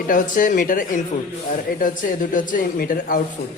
এটা হচ্ছে metre input আর এটা হচ্ছে দুটো হচ্ছে মিটার আউটপুট।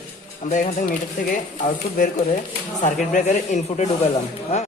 আমরা এখান থেকে মিটার থেকে আউটপুট বের করে সার্কিট ব্রেকারের ইনপুটে ঢুকালাম। হ্যাঁ,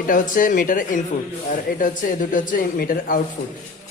এটা হচ্ছে মিটার ইনপুট আর এটা হচ্ছে দুটো হচ্ছে মিটার আউটপুট।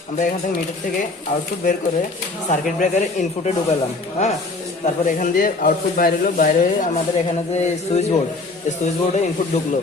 আমরা এখান থেকে মিটার থেকে আউটপুট বের করে সার্কিট ব্রেকারের ইনপুটে ঢুকালাম। হ্যাঁ, তারপর এখান দিয়ে আউটপুট বাইরে হলো, বাইরে হয়ে আমাদের এখানে যে সুইচ বোর্ড, এই সুইচ বোর্ডে ইনপুট ঢুকলো।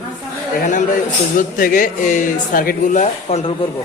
এখানে আমরা সুইচ বোর্ড থেকে এই সার্কিটগুলো কন্ট্রোল করব।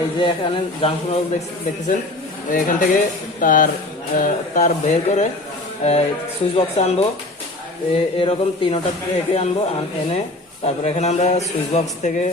এই যে এখানে জাংশন দেখতেছেন, এখান থেকে তার বের করে সুইচ বক্সে আনবো। এরকম তিনটা থেকে আনবো, এনে তারপরে এখানে আমরা সুইচ বক্স থেকে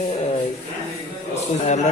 আমরা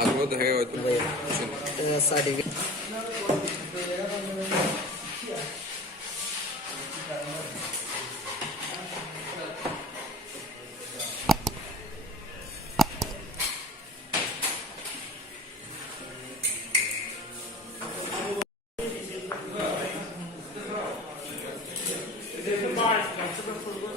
আগ্রহ দেখা হয়তো সার্টিফিকেট।